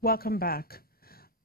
Welcome back.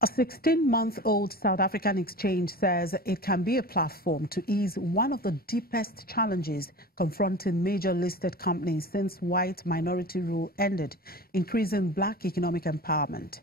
A 16-month-old South African exchange says it can be a platform to ease one of the deepest challenges confronting major listed companies since white minority rule ended, increasing black economic empowerment.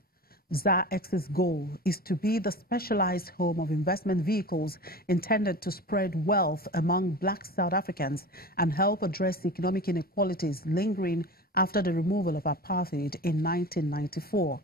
ZAX's goal is to be the specialized home of investment vehicles intended to spread wealth among black South Africans and help address economic inequalities lingering after the removal of apartheid in 1994.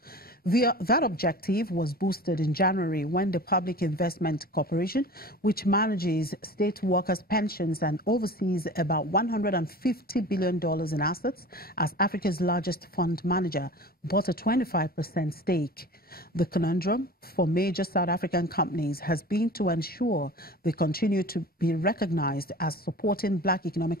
That objective was boosted in January when the Public Investment Corporation, which manages state workers' pensions and oversees about $150 billion in assets as Africa's largest fund manager, bought a 25% stake. The conundrum for major South African companies has been to ensure they continue to be recognized as supporting black economic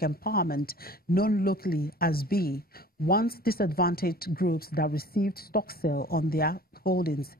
empowerment, known locally as B, once disadvantaged groups that received stock sale on their holdings.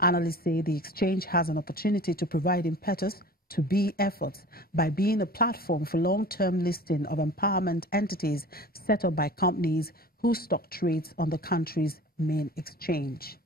Analysts say the exchange has an opportunity to provide impetus to B efforts by being a platform for long-term listing of empowerment entities set up by companies whose stock trades on the country's main exchange.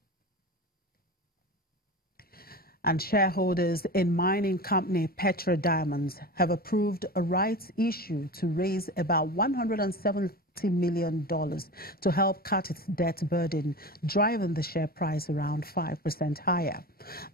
And shareholders in mining company Petra Diamonds have approved a rights issue to raise about $170 million to help cut its debt burden, driving the share price around 5% higher.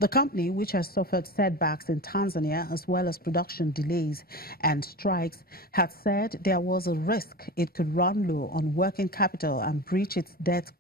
The company, which has suffered setbacks in Tanzania as well as production delays and strikes, had said there was a risk it could run low on working capital and breach its debt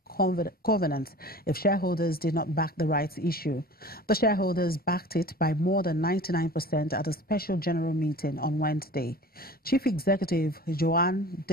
covenants if shareholders did not back the rights issue. The shareholders backed it by more than 99% at a special general meeting on Wednesday. Chief Executive Johan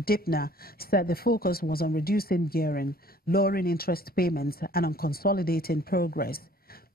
Dipner said the focus was on reducing gearing, lowering interest payments, and on consolidating progress.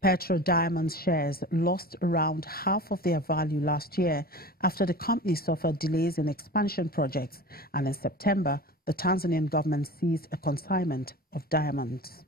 Petra Diamonds shares lost around half of their value last year after the company suffered delays in expansion projects, and in September, the Tanzanian government seized a consignment of diamonds.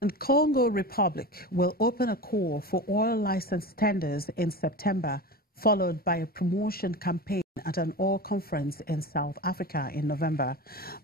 And Congo Republic will open a call for oil license tenders in September, followed by a promotion campaign at an oil conference in South Africa in November.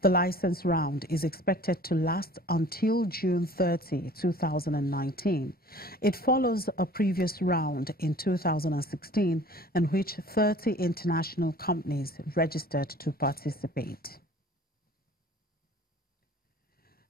The license round is expected to last until June 30, 2019. It follows a previous round in 2016 in which 30 international companies registered to participate.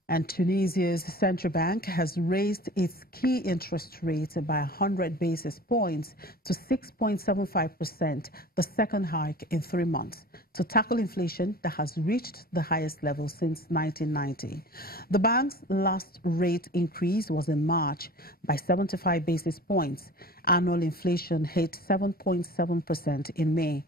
And Tunisia's central bank has raised its key interest rate by 100 basis points to 6.75%, the second hike in 3 months, to tackle inflation that has reached the highest level since 1990. The bank's last rate increase was in March by 75 basis points. Annual inflation hit 7.7% in May.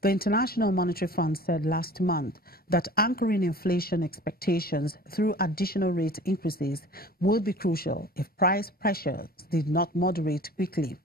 The International Monetary Fund said last month that anchoring inflation expectations through additional rate increases would be crucial if price pressures did not moderate quickly.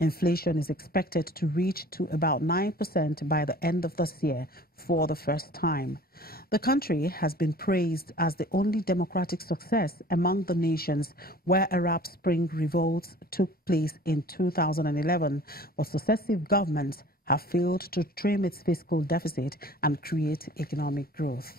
Inflation is expected to reach to about 9% by the end of this year for the first time. The country has been praised as the only democratic success among the nations where Arab Spring revolts took place in 2011, but successive governments have failed to trim its fiscal deficit and create economic growth.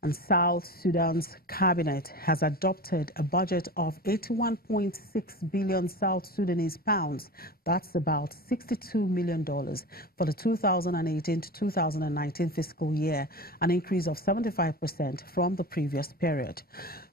And South Sudan's cabinet has adopted a budget of 81.6 billion South Sudanese pounds, that's about $62 million, for the 2018 to 2019 fiscal year, an increase of 75% from the previous period.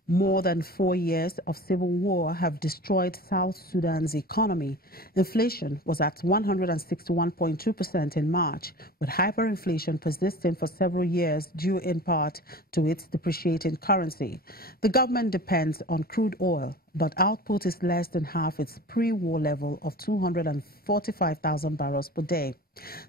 More than 4 years of civil war have destroyed South Sudan's economy. Inflation was at 161.2% in March, with hyperinflation persisting for several years due in part to its depreciating currency. The government depends on crude oil, but output is less than half its pre-war level of 245,000 barrels per day.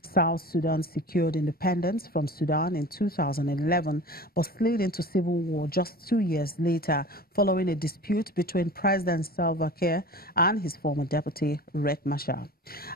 South Sudan secured independence from Sudan in 2011, but slid into civil war just 2 years later, following a dispute between President Salva Kiir and his former deputy, Riek Machar.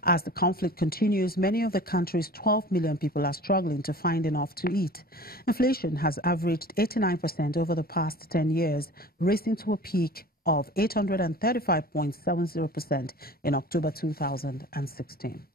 As the conflict continues, many of the country's 12 million people are struggling to find enough to eat. Inflation has averaged 89% over the past 10 years, racing to a peak of 835.70% in October 2016.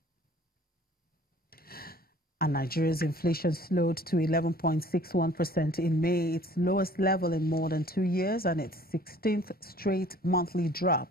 And Nigeria's inflation slowed to 11.61% in May, its lowest level in more than 2 years and its 16th straight monthly drop.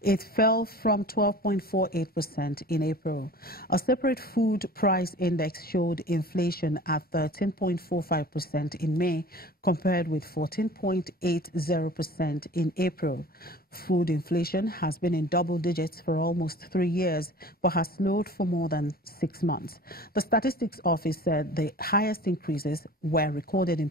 It fell from 12.48% in April. A separate food price index showed inflation at 13.45% in May, compared with 14.80% in April. Food inflation has been in double digits for almost 3 years, but has slowed for more than 6 months. The Statistics Office said the highest increases were recorded in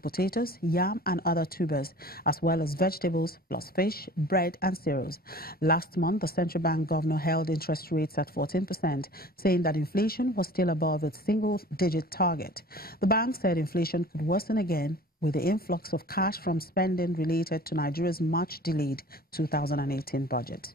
potatoes, yam and other tubers, as well as vegetables, plus fish, bread and cereals. Last month, the central bank governor held interest rates at 14%, saying that inflation was still above its single-digit target. The bank said inflation could worsen again with the influx of cash from spending related to Nigeria's much-delayed 2018 budget.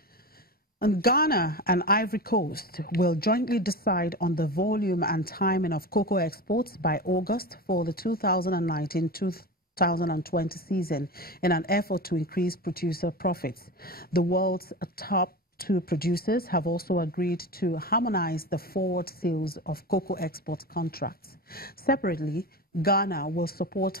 And Ghana and Ivory Coast will jointly decide on the volume and timing of cocoa exports by August for the 2019-2020 season in an effort to increase producer profits. The world's top 2 producers have also agreed to harmonize the forward sales of cocoa export contracts. Separately, Ghana will support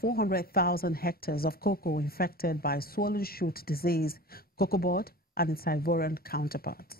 400,000 hectares of cocoa infected by swollen shoot disease, cocoa board, and its Ivorian counterparts.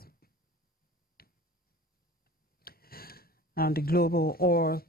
On the global ore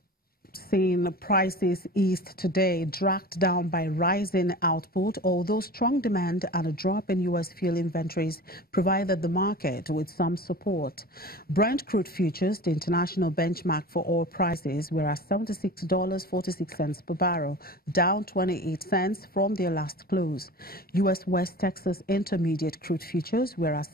scene, prices eased today, dragged down by rising output, although strong demand and a drop in U.S. fuel inventories provided the market with some support. Brent crude futures, the international benchmark for oil prices, were at $76.46 per barrel, down 28 cents from their last close. U.S. West Texas Intermediate crude futures were at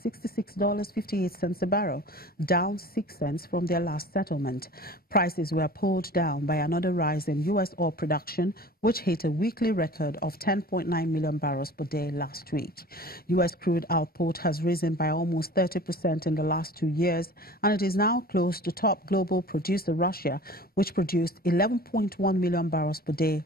$66.58 a barrel, down 6 cents from their last settlement. Prices were pulled down by another rise in U.S. oil production, which hit a weekly record of 10.9 million barrels per day last week. U.S. crude output has risen by almost 30% in the last 2 years, and it is now close to top global producer Russia, which produced 11.1 million barrels per day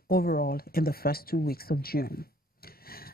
overall in the first 2 weeks of June.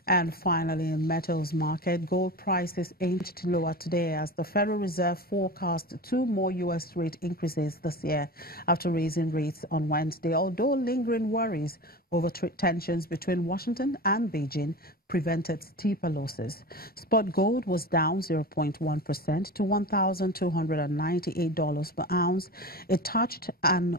And finally, in metals market, gold prices inched lower today as the Federal Reserve forecast 2 more U.S. rate increases this year after raising rates on Wednesday, although lingering worries over tensions between Washington and Beijing prevented steeper losses. Spot gold was down 0.1% to $1,298 per ounce. It touched an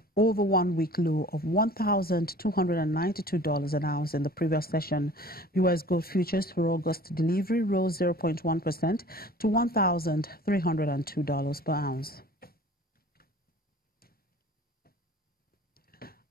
over 1 week low of $1,292 an ounce in the previous session. U.S. gold futures for August delivery rose 0.1% to $1,302 per ounce.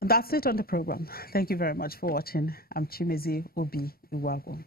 That's it on the program. Thank you very much for watching. I'm Chimezi Obi Iwago.